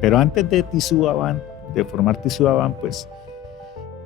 Pero antes de Tizúa Band, de formar Tizúa Band, pues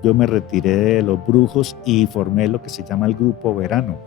yo me retiré de Los Brujos y formé lo que se llama el Grupo Verano.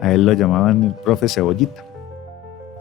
A él lo llamaban el profe Cebollita.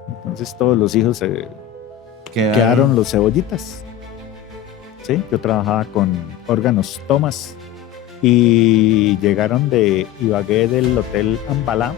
Entonces todos los hijos quedaron los cebollitas. ¿Sí? Yo trabajaba con órganos Thomas y llegaron de Ibagué del Hotel Ambalá.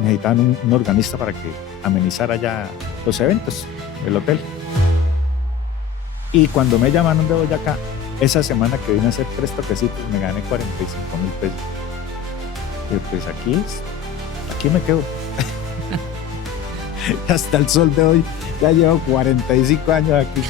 Necesitaban un organista para que amenizara ya los eventos del hotel. Y cuando me llamaron de Boyacá, esa semana que vine a hacer 3 toquecitos, me gané 45,000 pesos. Y pues aquí me quedo. Hasta el sol de hoy, ya llevo 45 años aquí.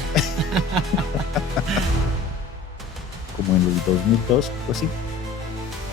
Como en el 2002, pues sí,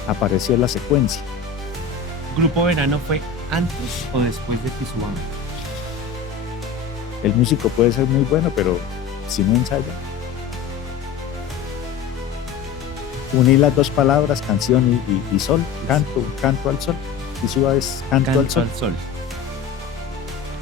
apareció la secuencia. ¿Grupo Verano fue antes o después de Tizúa Band? El músico puede ser muy bueno, pero si no ensaya. Uní las dos palabras, canción y sol, canto al sol. Tizúa es canto al sol.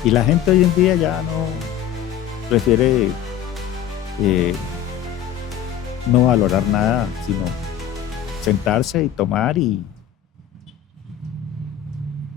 Y la gente hoy en día ya no prefiere no valorar nada, sino sentarse y tomar y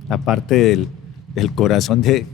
aparte del corazón de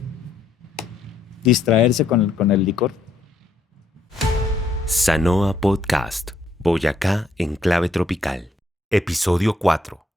distraerse con el licor. Sanoa Podcast, Boyacá en clave tropical. Episodio 4.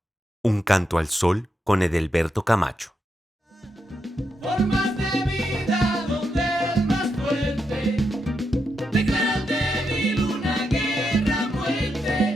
Un canto al sol con Edelberto Camacho. Formas de vida donde el más fuerte declara al débil una guerra a muerte.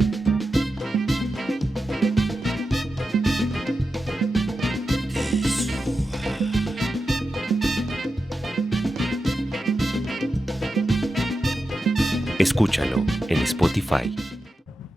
Escúchalo en Spotify.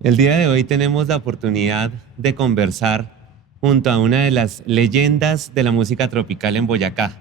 El día de hoy tenemos la oportunidad de conversar junto a una de las leyendas de la música tropical en Boyacá.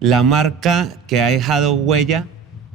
La marca que ha dejado huella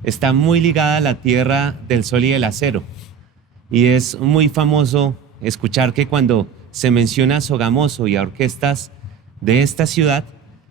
está muy ligada a la tierra del sol y del acero. Y es muy famoso escuchar que cuando se menciona a Sogamoso y a orquestas de esta ciudad,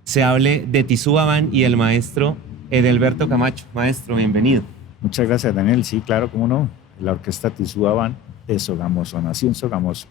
se hable de Tizúa Band y el maestro Edelberto Camacho. Maestro, bienvenido. Muchas gracias, Daniel. Sí, claro, cómo no. La orquesta Tizúa Band de Sogamoso, nació en Sogamoso.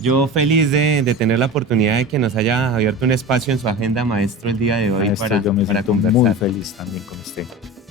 Yo feliz de tener la oportunidad de que nos haya abierto un espacio en su agenda, maestro, el día de hoy. Maestro, yo me para siento conversar. muy feliz también con usted.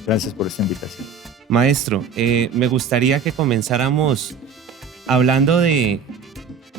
Gracias por esta invitación. Maestro, me gustaría que comenzáramos hablando de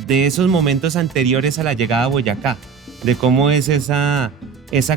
esos momentos anteriores a la llegada a Boyacá, de cómo es esa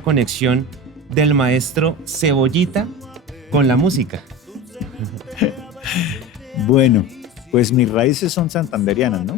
conexión del maestro Cebollita con la música. Bueno, pues mis raíces son santanderianas, ¿no?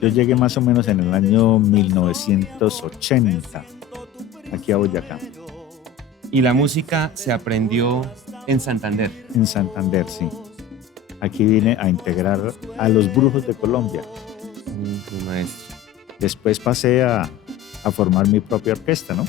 Yo llegué más o menos en el año 1980 aquí a Boyacá. Y la música se aprendió en Santander. En Santander, sí. Aquí vine a integrar a Los Brujos de Colombia. Maestro. Después pasé a formar mi propia orquesta, ¿no?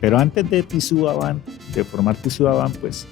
Pero antes de Tizúa Band, de formar Tizúa Band, pues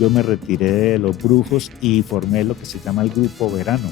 yo me retiré de Los Brujos y formé lo que se llama el Grupo Verano.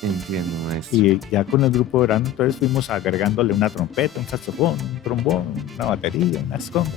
Entiendo, maestro. Y ya con el Grupo Verano, entonces fuimos agregándole una trompeta, un saxofón, un trombón, una batería, una esconda.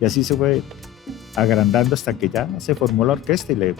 Y así se fue agrandando hasta que ya se formó la orquesta y le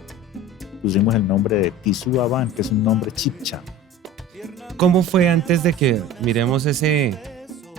pusimos el nombre de Tizúa Band, que es un nombre chipcha. ¿Cómo fue antes de que miremos esa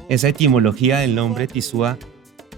etimología del nombre Tizúa?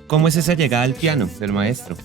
¿Cómo es esa llegada al piano del maestro?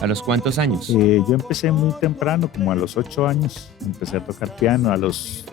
¿A los cuántos años? Yo empecé muy temprano, como a los 8 años, empecé a tocar piano. A los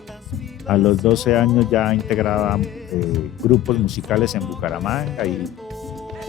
12 años ya integraba grupos musicales en Bucaramanga y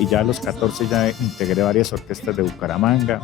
ya a los 14 ya integré varias orquestas de Bucaramanga,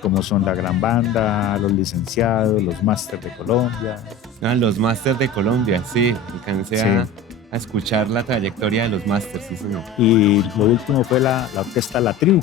como son la Gran Banda, los Licenciados, los Masters de Colombia. Los Masters de Colombia, sí, alcancé a escuchar la trayectoria de los Masters, sí, señor. Y lo último fue la orquesta La Tribu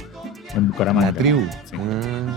en Bucaramanga. La Tribu. Sí.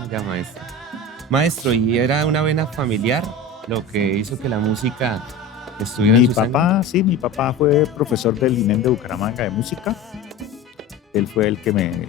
Ya, maestro. Maestro, ¿y era una vena familiar lo que hizo que la música estuviera en su sangre? Mi papá fue profesor del INEM de Bucaramanga de música. Él fue el que me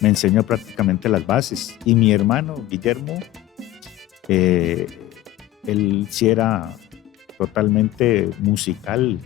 enseñó prácticamente las bases. Y mi hermano, Guillermo, él sí era totalmente musical,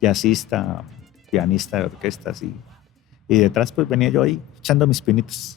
jazzista, pianista de orquestas y Y detrás pues venía yo ahí echando mis pinitos.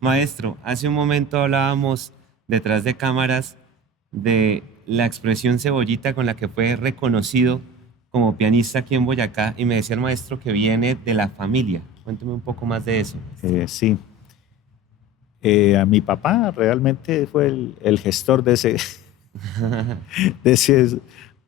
Maestro, hace un momento hablábamos detrás de cámaras de la expresión cebollita con la que fue reconocido como pianista aquí en Boyacá y me decía el maestro que viene de la familia. Cuénteme un poco más de eso. Sí. A mi papá realmente fue el gestor de ese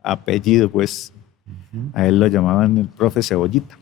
apellido, pues. A él lo llamaban el profe Cebollita.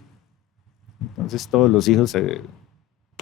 Entonces todos los hijos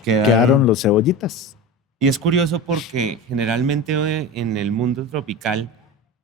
quedaron los cebollitas. Y es curioso porque generalmente en el mundo tropical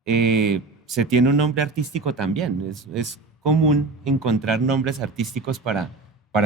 se tiene un nombre artístico también. Es común encontrar nombres artísticos para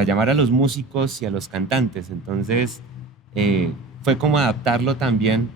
llamar a los músicos y a los cantantes. Entonces fue como adaptarlo también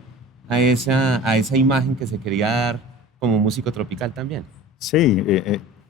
a esa imagen que se quería dar como músico tropical también. Sí,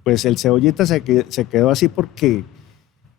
pues el Cebollita se quedó así porque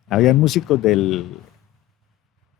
habían músicos de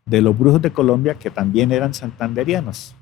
los Brujos de Colombia que también eran santanderianos.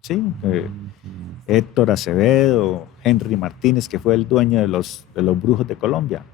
Sí, Héctor Acevedo, Henry Martínez, que fue el dueño de los Brujos de Colombia.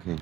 Okay.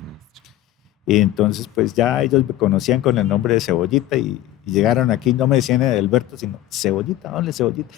Y entonces pues ya ellos me conocían con el nombre de Cebollita y llegaron aquí, no me decían Edelberto, sino Cebollita, dale Cebollita.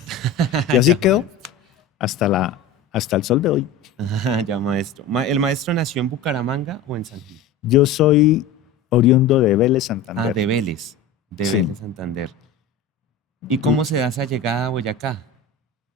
Y así quedó hasta el sol de hoy. Ya, maestro. ¿El maestro nació en Bucaramanga o en San Gil? Yo soy oriundo de Vélez, Santander. De Vélez. Sí. Vélez, Santander. ¿Y cómo se da esa llegada a Boyacá?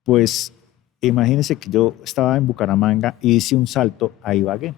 Pues imagínense que yo estaba en Bucaramanga y hice un salto a Ibagué.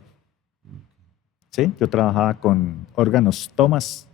¿Sí? Yo trabajaba con órganos Thomas,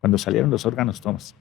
cuando salieron los órganos Thomas.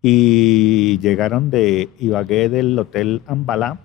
Y llegaron de Ibagué del Hotel Ambalá.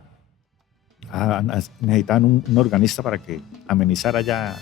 Necesitaban un organista para que amenizara ya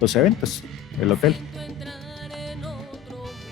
los eventos del hotel.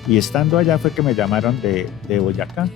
Y estando allá fue que me llamaron de Boyacá.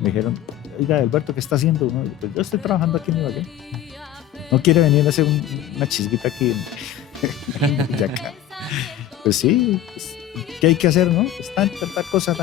Me dijeron, oiga, Alberto, ¿qué está haciendo? No, pues yo estoy trabajando aquí en Ibagué. ¿No quiere venir a hacer una chisguita aquí en Boyacá? Pues sí, pues, ¿qué hay que hacer, no? Pues tanta cosa.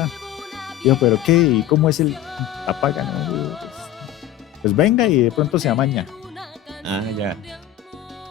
Digo, ¿pero qué? ¿Y cómo es la paga? ¿No? Digo, pues venga y de pronto se amaña. Ah, ya.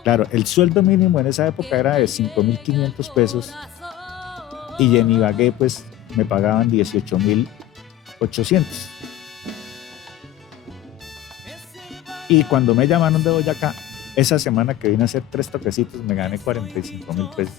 Claro, el sueldo mínimo en esa época era de 5.500 pesos y en Ibagué pues me pagaban 18.800. Y cuando me llamaron de Boyacá, esa semana que vine a hacer 3 toquecitos me gané 45.000 pesos.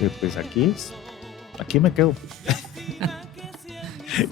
Y pues aquí me quedo.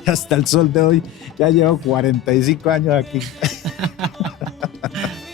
Hasta el sol de hoy, ya llevo 45 años aquí.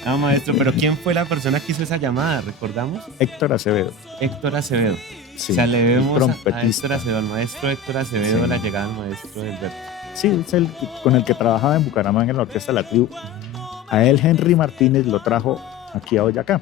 Ah, maestro, pero ¿quién fue la persona que hizo esa llamada? ¿Recordamos? Héctor Acevedo. Héctor Acevedo. Sí, o sea, le debemos a trompetista. Héctor Acevedo, al maestro Héctor Acevedo, Sí. la llegada del maestro Edelberto. Sí, es el con el que trabajaba en Bucaramanga en la orquesta La Tribu. A él Henry Martínez lo trajo aquí a Boyacá.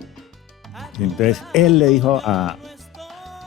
Y entonces él le dijo a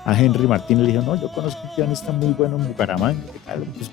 Henry Martínez, le dijo, no, yo conozco un pianista muy bueno en Bucaramanga.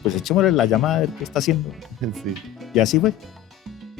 Pues echémosle la llamada a ver qué está haciendo. Sí. Y así fue.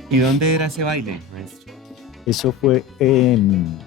¿Y dónde era ese baile, maestro? Eso fue en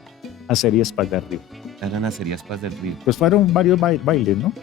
Acerías Paz del Río. Eran Acerías Paz del Río. Pues fueron varios bailes, ¿no?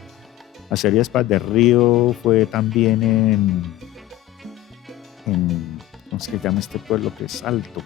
Acerías Paz del Río fue también en ¿cómo es que llama este pueblo que es alto?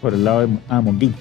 Por el lado de Monguí.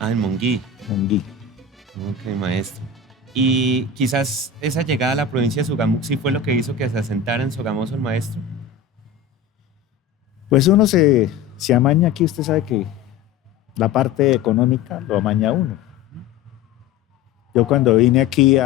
Ah, en Monguí. Monguí. Ok, maestro. Y quizás esa llegada a la provincia de Sogamuxi fue lo que hizo que se asentara en Sogamoso el maestro. Pues uno se amaña aquí, usted sabe que la parte económica lo amaña uno. Yo cuando vine aquí,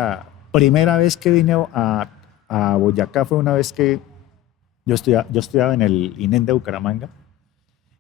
primera vez que vine a Boyacá fue una vez que yo estudiaba en el INEN de Bucaramanga.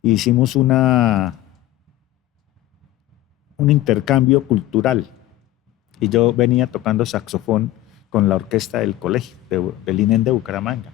Hicimos un intercambio cultural y yo venía tocando saxofón con la orquesta del colegio, del INEN de Bucaramanga.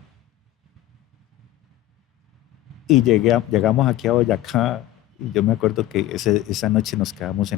Y llegamos aquí a Boyacá y yo me acuerdo que esa noche nos quedamos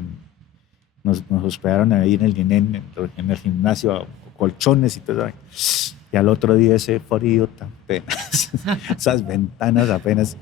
nos hospedaron ahí en el INEN, en el gimnasio, colchones y todo eso. Y al otro día ese frío tan apenas, esas ventanas apenas.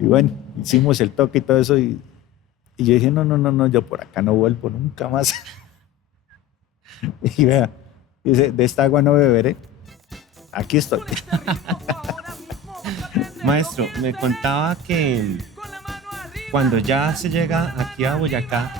Y bueno, hicimos el toque y todo eso y yo dije, no, yo por acá no vuelvo nunca más. Y vea, dice, de esta agua no beberé. Aquí estoy. Maestro, me contaba que Cuando ya se llega aquí a Boyacá,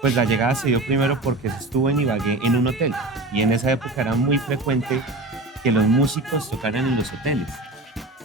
pues la llegada se dio primero porque se estuvo en Ibagué en un hotel. Y en esa época era muy frecuente que los músicos tocaran en los hoteles.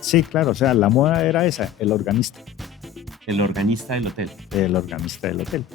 Sí, claro, o sea, la moda era esa, el organista El organista del hotel. del hotel.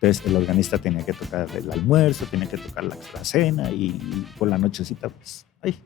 Entonces el organista tenía que tocar el almuerzo, tenía que tocar la cena y por la nochecita, pues, ahí.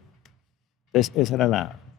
Entonces esa era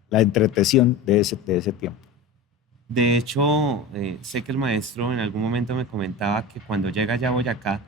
la entretención de ese tiempo. De hecho, sé que el maestro en algún momento me comentaba que cuando llega ya a Boyacá,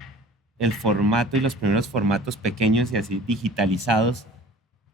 el formato y los primeros formatos pequeños y así digitalizados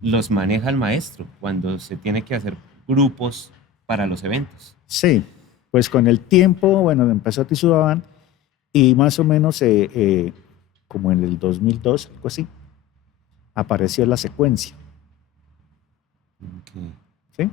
los maneja el maestro cuando se tiene que hacer grupos para los eventos. Sí, pues con el tiempo, bueno, empezó Tisuabán y más o menos como en el 2002, algo así, apareció la secuencia, ¿sí?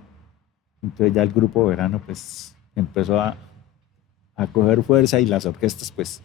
Entonces ya el grupo Verano pues empezó a coger fuerza y las orquestas pues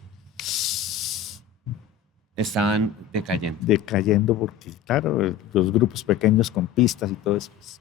Estaban decayendo. decayendo porque claro, los grupos pequeños con pistas y todo eso, pues,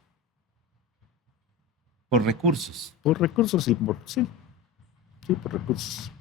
Por recursos. por recursos y sí, por recursos.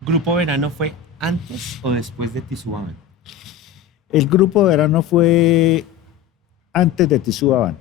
¿Grupo Verano fue antes o después de Tisuabán? El grupo Verano fue antes de Tisuabán,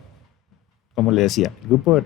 como le decía.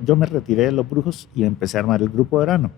Yo me retiré de Los Brujos y empecé a armar el grupo Verano.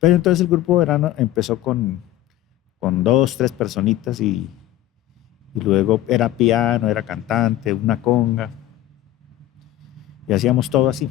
Pero entonces el grupo Verano empezó con 2, 3 personitas y luego era piano, era cantante, una conga y hacíamos todo así.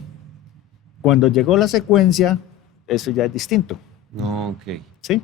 Cuando llegó la secuencia, eso ya es distinto, No, ok. ¿sí?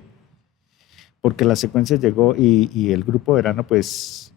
Porque la secuencia llegó y el grupo Verano pues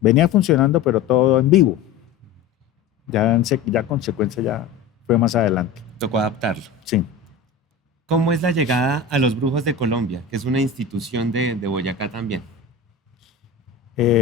venía funcionando pero todo en vivo. Ya con secuencia ya fue más adelante. Tocó adaptarlo. Sí. ¿Cómo es la llegada a los Brujos de Colombia, que es una institución de Boyacá también?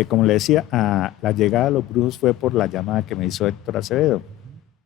Como le decía, la llegada a Los Brujos fue por la llamada que me hizo Héctor Acevedo,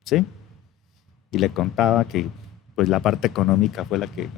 ¿sí? Y le contaba que pues la parte económica fue la que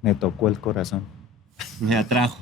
me tocó el corazón. Me atrajo.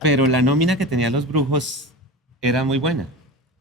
Pero la nómina que tenían los Brujos era muy buena.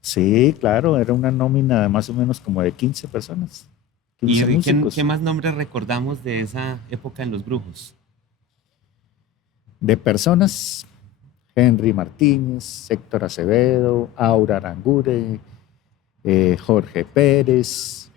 Sí, claro, era una nómina de más o menos como de 15 personas. 15 ¿Y músicos. qué más nombres recordamos de esa época en los Brujos? De personas, Henry Martínez, Héctor Acevedo, Aura Arangure, Jorge Pérez,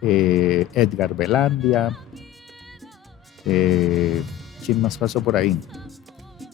Edgar Velandia, ¿quién más pasó por ahí?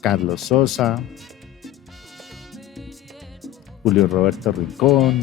Carlos Sosa, Julio Roberto Rincón,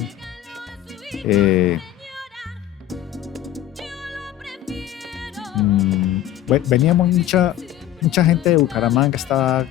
veníamos mucha gente de Bucaramanga, estaba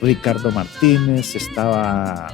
Ricardo Martínez, estaba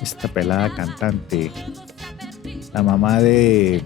esta pelada cantante, la mamá del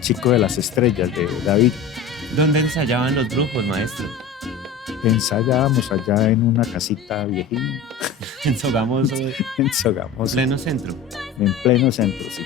chico de las estrellas, de David. ¿Dónde ensayaban los Brujos, maestro? Ensayábamos allá en una casita viejita, En Sogamoso, en Sogamoso, pleno centro. en pleno centro, sí.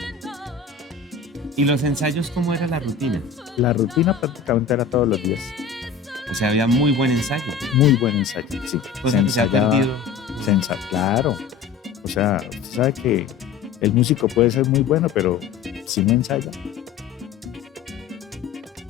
¿Y los ensayos cómo era la rutina? La rutina prácticamente era todos los días. O sea, había muy buen ensayo. Muy buen ensayo, sí. Cosa que se ha perdido. Claro. O sea, usted sabe que el músico puede ser muy bueno, pero si no ensaya,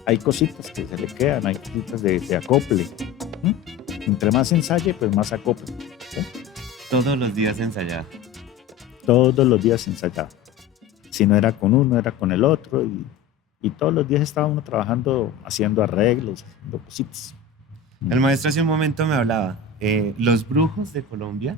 hay cositas que se le quedan, hay cositas de acople. Entre más ensaye, pues más acople. ¿Sí? Todos los días ensayaba. Todos los días ensayaba. Si no era con uno, era con el otro. Y todos los días estaba uno trabajando, haciendo arreglos, haciendo cositas. El maestro hace un momento me hablaba, los Brujos de Colombia,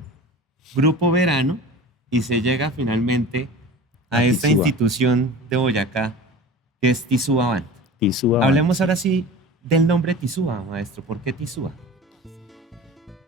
Grupo Verano, y se llega finalmente a esta Tisuá. institución de Boyacá, que es Tisuabán. Tisuá. Hablemos ahora sí del nombre Tisuá, maestro. ¿Por qué Tisuá?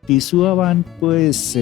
Tisuabán, pues,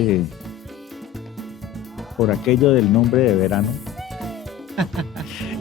por aquello del nombre de verano,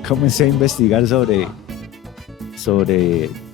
comencé a investigar sobre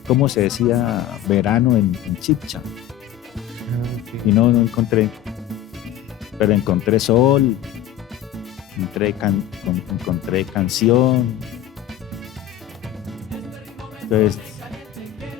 cómo se decía verano en chipcha. Y no encontré, pero encontré sol, encontré canción. Entonces,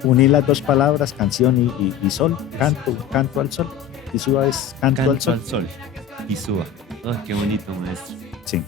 uní las dos palabras, canción y sol, canto al sol. Tisuá es canto al sol. Tisuá. Ay, qué bonito, maestro. Sí.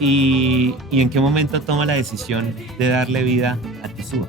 ¿Y en qué momento toma la decisión de darle vida a Tizúa?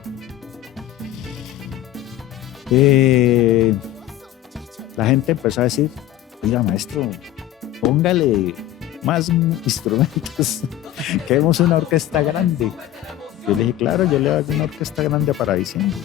La gente empezó a decir, oiga, maestro, póngale más instrumentos, queremos una orquesta grande. Yo le dije, claro, yo le hago una orquesta grande para diciembre.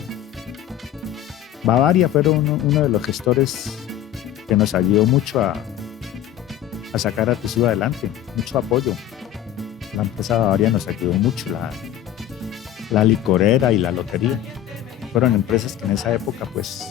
Bavaria fueron uno de los gestores que nos ayudó mucho a sacar a Tizúa adelante, mucho apoyo. La empresa Bavaria nos ayudó mucho, la licorera y la lotería. Fueron empresas que en esa época pues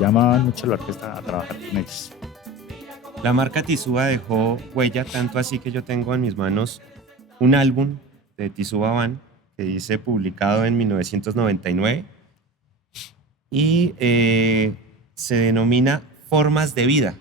llamaban mucho a la orquesta a trabajar con ellos. La marca Tizúa dejó huella, tanto así que yo tengo en mis manos un álbum de Tizúa Band que dice publicado en 1999 y se denomina Formas de Vida.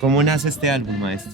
¿Cómo nace este álbum, maestro?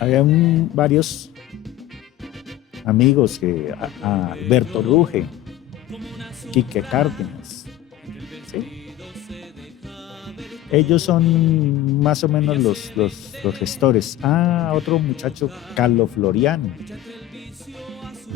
Había varios amigos, a Alberto Ruge, Quique Cárdenas, ¿sí? Ellos son más o menos los gestores. Otro muchacho, Carlos Floriano,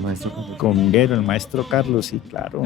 Maestro, conguero, el maestro Carlos, sí, claro.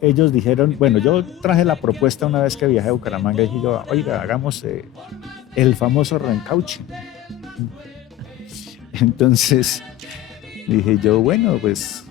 Ellos dijeron, bueno, yo traje la propuesta una vez que viajé a Bucaramanga y dije yo, oiga, hagamos el famoso reencauche. Entonces dije yo, bueno, pues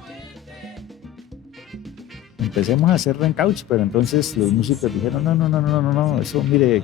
empecemos a hacer reencauche, pero entonces los músicos dijeron, no, eso mire,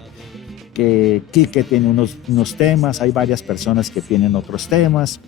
que Quique tiene unos temas, hay varias personas que tienen otros temas,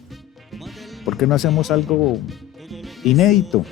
¿por qué no hacemos algo inédito?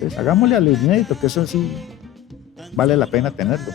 Pues hagámosle a lo inédito, que eso sí vale la pena tenerlo.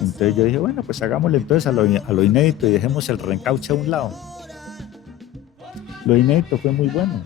Entonces yo dije, bueno, pues hagámosle entonces a lo inédito y dejemos el reencauche a un lado. Lo inédito fue muy bueno.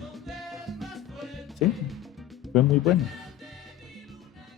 Sí, fue muy bueno.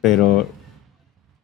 Pero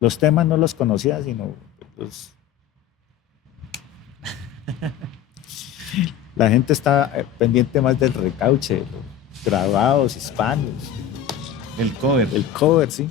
los temas no los conocía, sino la gente está pendiente más del reencauche, grabados hispanos. el cover. El cover, sí.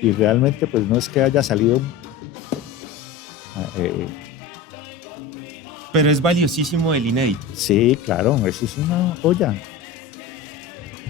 Y realmente pues no es que haya salido Pero es valiosísimo el inédito. sí, claro, eso es una joya.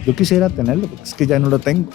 Yo quisiera tenerlo, porque es que ya no lo tengo.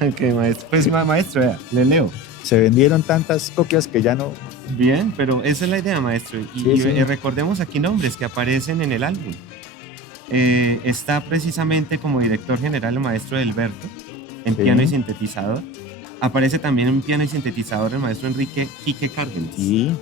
Ok, maestro. Pues maestro, vea, le leo. Se vendieron tantas copias que ya no. Bien, pero esa es la idea, maestro. Y Sí. recordemos aquí nombres que aparecen en el álbum. Está precisamente como director general el maestro Delberto en Sí. piano y sintetizador. Aparece también en piano y sintetizador el maestro Enrique Quique Cárdenas. Sí,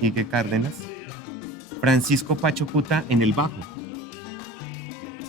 Quique Cárdenas. Francisco Pachocuta en el bajo.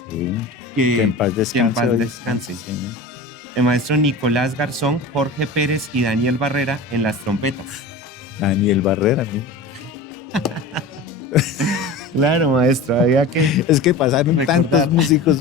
sí. Que, Que en paz que en descanse. paz hoy. descanse. Sí. El maestro Nicolás Garzón, Jorge Pérez y Daniel Barrera en las trompetas. Daniel Barrera, ¿no? Claro, maestro, había que... Es que pasaron Recordar. tantos músicos,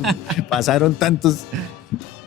pasaron tantos.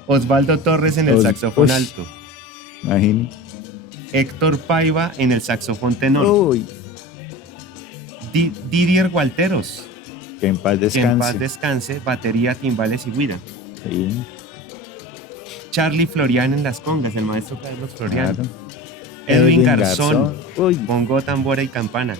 Osvaldo Torres en el saxofón Ush. alto. Imagínate. Héctor Paiva en el saxofón tenor. Uy, Didier Gualteros, que en paz que en descanse. paz descanse, batería, timbales y guira. Sí, Charlie Florian en las congas, el maestro Carlos Florian. claro. Edwin Garzón, Uy, bongo, tambora y campana.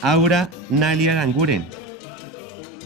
Aura Nalia Languren.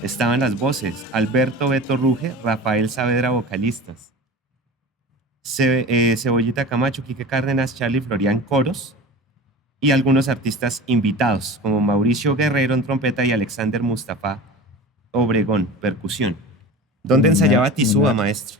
Estaban las voces. Alberto Beto Ruge, Rafael Saavedra, vocalistas. Cebollita Camacho, Quique Cárdenas, Charlie Florian, coros. Y algunos artistas invitados, como Mauricio Guerrero en trompeta y Alexander Mustafa Obregón, percusión. ¿Dónde Una- ensayaba Tizúa, una- maestro?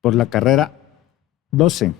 por la carrera 12.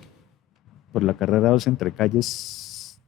Por la carrera 12 entre calles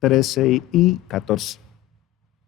13 y 14.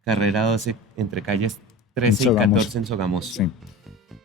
Carrera 12, entre calles 13 y Sogamoso. 14 en Sogamoso. Sí.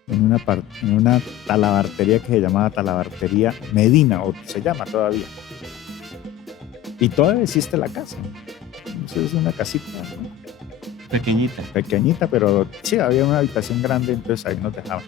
En una talabartería que se llamaba Talabartería Medina, o se llama todavía. Y todavía existe la casa. Eso es una casita, ¿no? Pequeñita. Pequeñita, pero sí, había una habitación grande, entonces ahí nos dejaban.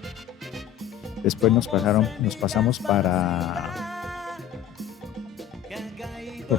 Después nos pasamos por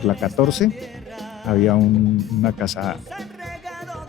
la 14, había una casa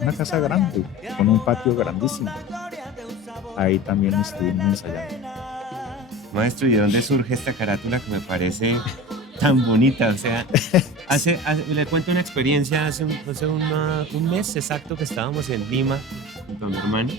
una casa grande, con un patio grandísimo. Ahí también estuvimos ensayando. Maestro, ¿y de dónde surge esta carátula que me parece tan bonita? O sea, le cuento una experiencia hace un mes exacto que estábamos en Lima con mi hermano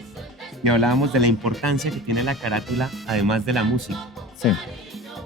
y hablábamos de la importancia que tiene la carátula además de la música. Sí,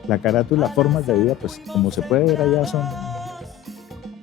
la carátula, formas de vida, pues como se puede ver allá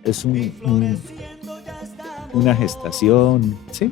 es una gestación, ¿sí?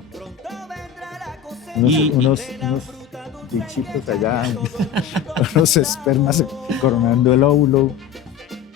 Unos bichitos allá, unos espermas coronando el óvulo.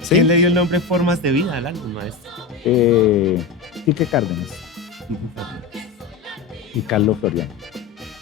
¿Sí? ¿Quién le dio el nombre Formas de Vida al álbum, maestro? Quique Cárdenas y Carlos Floriano.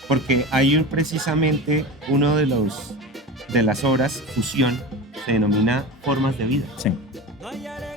Porque hay precisamente uno de las obras, Fusión, se denomina Formas de Vida. Sí.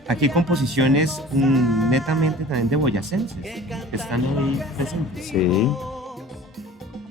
Aquí hay composiciones netamente también de boyacenses que están ahí presentes. Sí.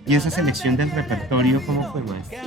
¿Y esa selección del repertorio cómo fue, maestro?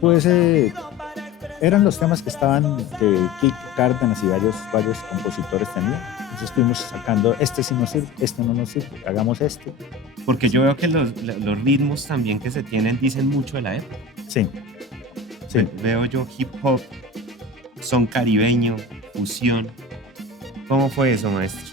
Pues eran los temas que Quique Cárdenas y varios compositores tenían. Entonces fuimos sacando, este sí nos sirve, este no nos sirve, hagamos este. Porque yo veo que los ritmos también que se tienen dicen mucho de la época. Sí. Sí. Veo yo hip hop, son caribeño, fusión. ¿Cómo fue eso, maestro?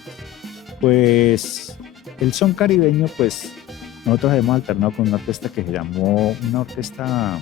Pues el son caribeño, pues nosotros hemos alternado con una orquesta que se llamó una orquesta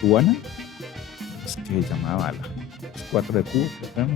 cubana, es que se llamaba los Cuatro de Cuba, creo.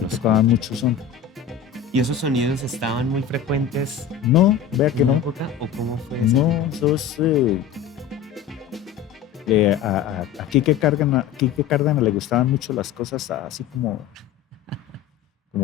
Nos tocaban mucho son. ¿Y esos sonidos estaban muy frecuentes No, vea que en la no. época? ¿O cómo fue eso? No, esos a Quique Cárdenas le gustaban mucho las cosas así como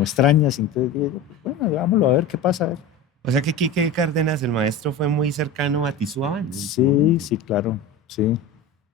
extrañas, entonces dije, pues, bueno, vámonos a ver qué pasa. A ver. O sea que Quique Cárdenas, el maestro, fue muy cercano a Tizú. Sí, claro, sí.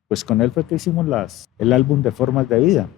Pues con él fue que hicimos el álbum de Formas de Vida.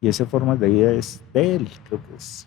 Y ese Formas de Vida es de él, creo que es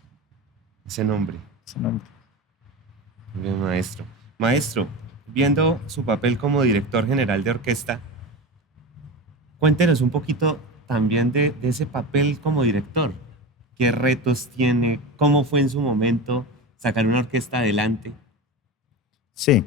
Ese nombre. ese nombre. Bien, maestro. Maestro, viendo su papel como director general de orquesta, cuéntenos un poquito también de ese papel como director. ¿Qué retos tiene? ¿Cómo fue en su momento sacar una orquesta adelante? Sí.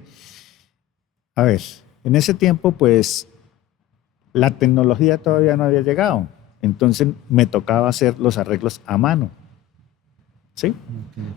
A ver, en ese tiempo, pues, la tecnología todavía no había llegado. Entonces me tocaba hacer los arreglos a mano. ¿Sí?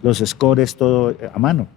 Los scores, todo a mano.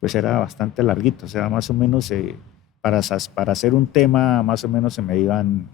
Pues era bastante larguito. O sea, más o menos, para hacer un tema, más o menos se me iban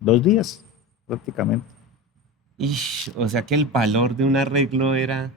2 días, prácticamente. O sea que el valor de un arreglo era...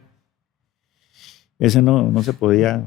Eso no se podía...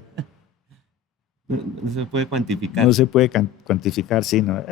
No se puede cuantificar. No se puede cuantificar, sí. No.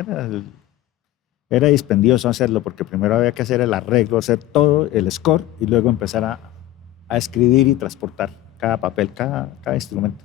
Era dispendioso hacerlo porque primero había que hacer el arreglo, hacer todo el score y luego empezar a escribir y transportar cada papel, cada instrumento.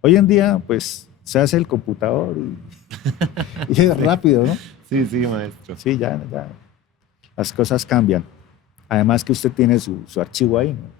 Hoy en día, pues, se hace el computador y es rápido, ¿no? Sí, maestro. Sí, ya. Las cosas cambian. Además que usted tiene su archivo ahí, ¿no?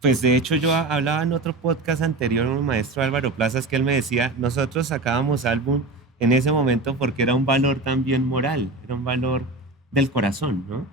Pues de hecho yo hablaba en otro podcast anterior con el maestro Álvaro Plazas que él me decía, nosotros sacábamos álbum en ese momento porque era un valor también moral, era un valor del corazón, ¿no?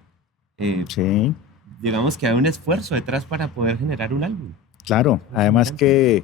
Sí. Digamos que hay un esfuerzo detrás para poder generar un álbum. Claro, además que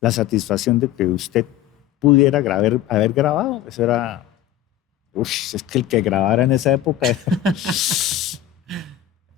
la satisfacción de que usted pudiera haber grabado, eso era... es que el que grabara en esa época...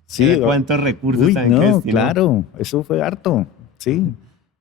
Sí, ¿cuántos recursos también que no, destinó? claro, eso fue harto, sí.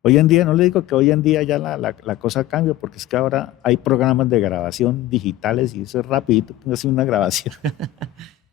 Hoy en día, no le digo que hoy en día ya la cosa cambia, porque es que ahora hay programas de grabación digitales y eso es rapidito, hace una grabación.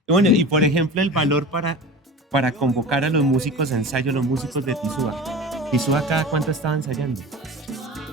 Bueno, y por ejemplo el valor para convocar a los músicos a ensayo, los músicos de Tizúa. ¿Tizúa cada cuánto estaba ensayando?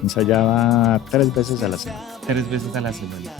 Ensayaba 3 veces a la semana. 3 veces a la semana.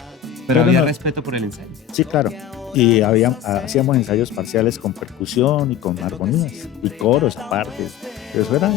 Pero Pero había no- respeto por el ensayo. Sí, claro. Y hacíamos ensayos parciales con percusión y con armonías y coros aparte. Eso era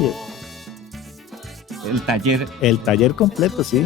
El taller, el taller completo, sí.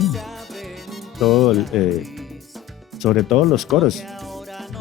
Todo, sobre todo los coros.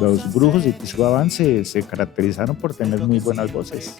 Los brujos de Tizúa se caracterizaron por tener muy buenas voces,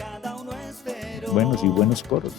buenos y buenos coros,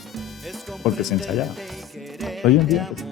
porque se ensayaba. Hoy en día, pues,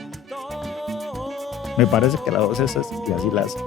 me parece que la voz es así, y así la hace.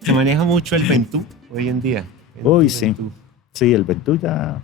se maneja mucho el ventú hoy en día. Uy, sí. Sí, el Ventú ya...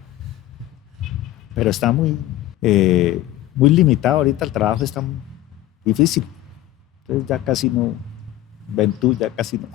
Pero está muy limitado ahorita, el trabajo está muy difícil. Entonces ya casi no... Ventú ya casi no.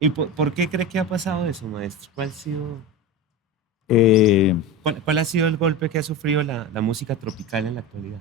¿Y por qué cree que ha pasado eso, maestro? Eh, ¿Cuál ha sido el golpe que ha sufrido la música tropical en la actualidad?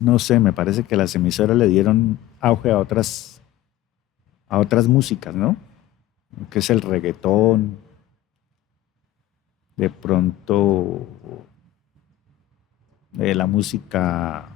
no sé, me parece que las emisoras le dieron auge a otras músicas, ¿no? Que es el reggaetón, de pronto la música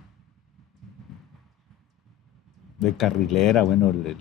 de carrilera, bueno, el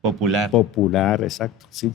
Popular. popular, exacto, sí.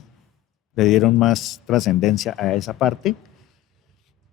Le dieron más trascendencia a esa parte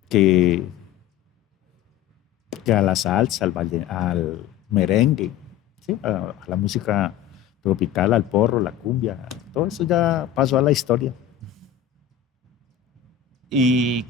que a la salsa, al merengue, ¿sí? A la música tropical, al porro, la cumbia, todo eso ya pasó a la historia. ¿Y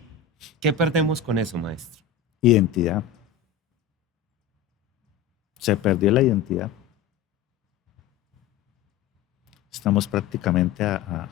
qué perdemos con eso, maestro? Identidad. Se perdió la identidad. Estamos prácticamente a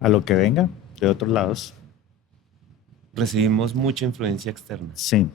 lo que venga de otros lados. Recibimos mucha influencia externa. Sí.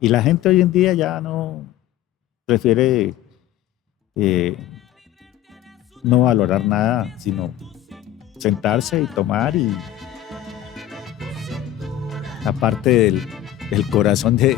Y la gente hoy en día ya no prefiere no valorar nada, sino sentarse y tomar y aparte del corazón de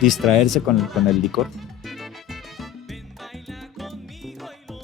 distraerse con el licor.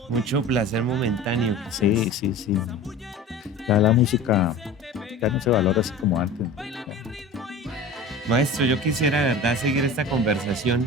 Mucho placer momentáneo. Sí, sí, sí. Ya la música ya no se valora así como antes. Maestro, yo quisiera de verdad seguir esta conversación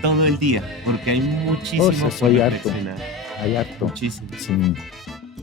todo el día, porque hay muchísimo por soy harto. reflexionar. Hay harto. Muchísimo. Sí.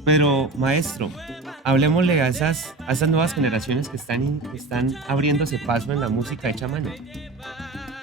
Pero, maestro, hablemosle a esas nuevas generaciones que están abriéndose paso en la música hecha a mano.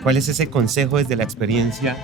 ¿Cuál es ese consejo desde la experiencia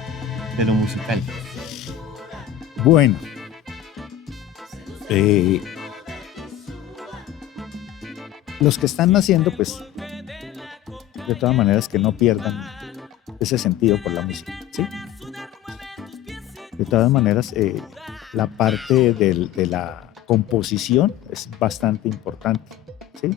de lo musical? Bueno, los que están naciendo, pues, de todas maneras que no pierdan ese sentido por la música, ¿sí? De todas maneras, la parte de la composición es bastante importante, ¿sí?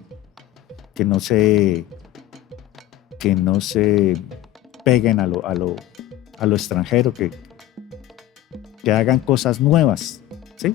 Que no se peguen a lo extranjero, que hagan cosas nuevas, ¿sí?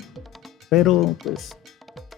Pero pues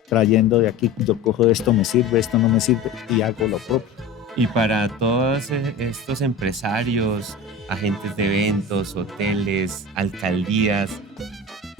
trayendo de aquí, yo cojo esto, me sirve, esto no me sirve y hago lo propio. Y para todos estos empresarios, agentes de eventos, hoteles, alcaldías,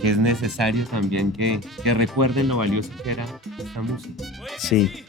que es necesario también que recuerden lo valioso que era esta música. Sí,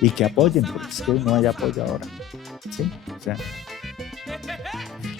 y que apoyen, porque es que no hay apoyo ahora, ¿sí? O sea,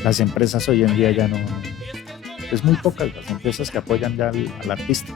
las empresas hoy en día ya no... Es muy pocas las empresas que apoyan ya al artista.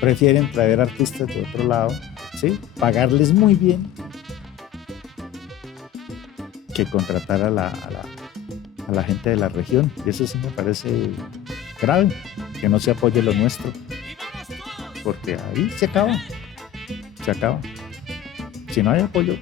Prefieren traer artistas de otro lado, ¿sí? Pagarles muy bien que contratar a la gente de la región. Y eso sí me parece grave, que no se apoye lo nuestro. Porque ahí se acaba. Se acaba. Si no hay apoyo,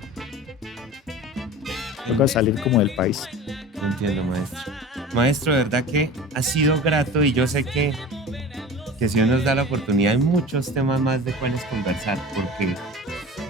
toca salir como del país. No entiendo, maestro. Maestro, de verdad que ha sido grato y yo sé que si Dios nos da la oportunidad hay muchos temas más de cuáles conversar, porque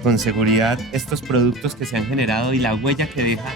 con seguridad estos productos que se han generado y la huella que deja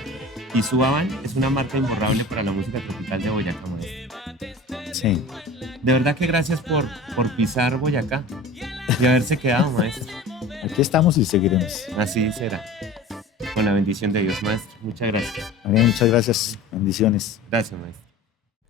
Isuaban es una marca imborrable para la música tropical de Boyacá, maestro. Sí. De verdad que gracias por pisar Boyacá y haberse quedado, maestro. Aquí estamos y seguiremos. Así será. Con la bendición de Dios, maestro. Muchas gracias. María, muchas gracias. Bendiciones. Gracias, maestro.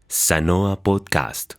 Sanoa Podcast.